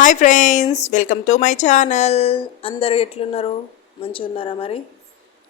Hi friends, welcome to my channel. అందరూ ఎట్లున్నారు? మంచిగా ఉన్నారా? మరి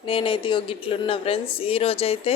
నేనైతే గిట్లున్నా ఫ్రెండ్స్. ఈరోజైతే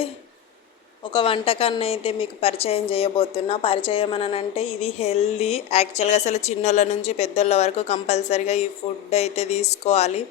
ఒక వంటకాన్ని అయితే మీకు పరిచయం చేయబోతున్నా. పరిచయం అంటే ఇది హెల్దీ. యాక్చువల్గా అసలు చిన్నోళ్ళ నుంచి పెద్దోళ్ళ వరకు కంపల్సరీగా ఈ ఫుడ్ అయితే తీసుకోవాలి.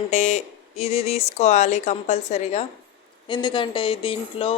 అంటే ఇది తీసుకోవాలి కంపల్సరీగా. ఎందుకంటే దీంట్లో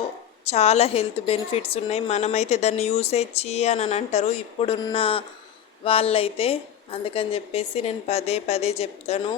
చాలా హెల్త్ బెనిఫిట్స్ ఉన్నాయి. మనమైతే దాన్ని యూసేజ్ చేయని అంటారు ఇప్పుడున్న వాళ్ళైతే. అందుకని చెప్పేసి నేను పదే పదే చెప్తాను,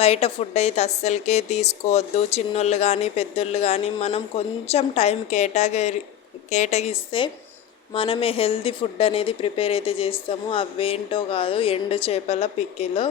బయట ఫుడ్ అయితే అస్సలకే తీసుకోవద్దు. చిన్నోళ్ళు కానీ పెద్దోళ్ళు కానీ మనం కొంచెం టైం కేటాగిస్తే మనమే హెల్తీ ఫుడ్ అనేది ప్రిపేర్ అయితే చేస్తాము. అవేంటో కాదు, ఎండు చేపల పికిల్.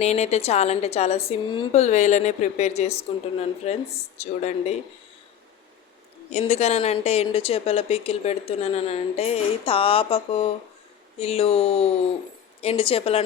నేనైతే చాలా అంటే చాలా సింపుల్ వేలోనే ప్రిపేర్ చేసుకుంటున్నాను ఫ్రెండ్స్. చూడండి, ఎందుకనంటే ఎండు చేపల పికిల్ పెడుతున్నానంటే ఈ తాపకు ఇల్లు ఎండు చేపలు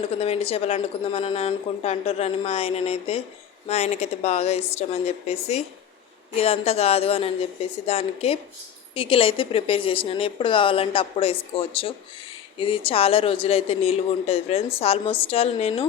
వండుకుందాం అని అనుకుంటా అంటుర్రని మా ఆయనకైతే బాగా ఇష్టం అని చెప్పేసి ఇదంతా కాదు అని చెప్పేసి దానికి పికిల్ అయితే ప్రిపేర్ చేసినాను. ఎప్పుడు కావాలంటే అప్పుడు వేసుకోవచ్చు. ఇది చాలా రోజులైతే నిలువ ఉంటుంది ఫ్రెండ్స్. ఆల్మోస్ట్ ఆల్ నేను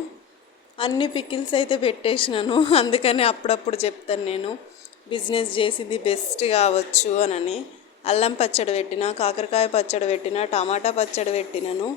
అన్ని పికిల్స్ అయితే పెట్టేసినాను. అందుకని అప్పుడప్పుడు చెప్తాను, నేను బిజినెస్ చేసింది బెస్ట్ కావచ్చు అని. అల్లం పచ్చడి పెట్టిన, కాకరకాయ పచ్చడి పెట్టిన, టమాటా పచ్చడి పెట్టినాను,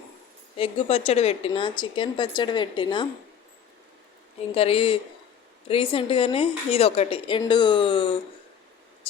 ఎగ్ పచ్చడి పెట్టిన, చికెన్ పచ్చడి పెట్టిన, ఇంకా రీసెంట్గానే ఇది ఒకటి ఎండు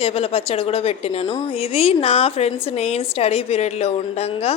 చేపల పచ్చడి కూడా పెట్టినాను. ఇది నా ఫ్రెండ్స్ నేను స్టడీ పీరియడ్లో ఉండగా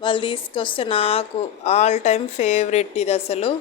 వాళ్ళు తీసుకొస్తే నాకు ఆల్ టైమ్ ఫేవరెట్ ఇది అసలు.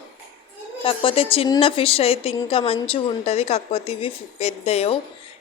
కాకపోతే చిన్న ఫిష్ అయితే ఇంకా మంచిగా ఉంటుంది. కాకపోతే ఇవి పెద్దయో.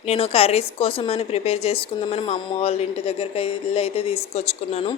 నేను కర్రీస్ కోసం అని ప్రిపేర్ చేసుకుందామని మా అమ్మ వాళ్ళ ఇంటి దగ్గరికి అయితే తీసుకొచ్చుకున్నాను.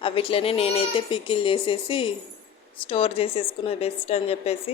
అవిట్లనే నేనైతే పికిల్ చేసేసి స్టోర్ చేసేసుకున్నది బెస్ట్ అని చెప్పేసి.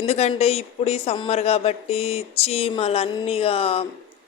ఎందుకంటే ఇప్పుడు ఈ సమ్మర్ కాబట్టి చీమలు అన్నీగా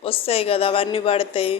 వస్తాయి కదా, అవన్నీ పడతాయి,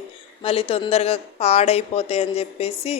మళ్ళీ తొందరగా పాడైపోతాయి అని చెప్పేసి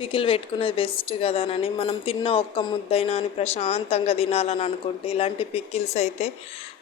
పికిల్ పెట్టుకున్నది బెస్ట్ కదా అని. మనం తిన్న ఒక్క ముద్దైనా అని ప్రశాంతంగా తినాలని అనుకుంటే ఇలాంటి పికిల్స్ అయితే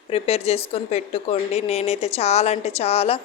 ప్రిపేర్ చేసుకొని పెట్టుకోండి. నేనైతే చాలా అంటే చాలా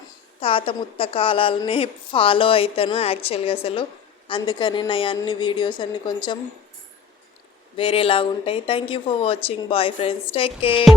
తాత ముత్త కాలాలనే ఫాలో అవుతాను యాక్చువల్గా అసలు. అందుకని నా అన్ని వీడియోస్ అన్నీ కొంచెం వేరేలాగా ఉంటాయి. Thank you for watching. Bye friends, take care.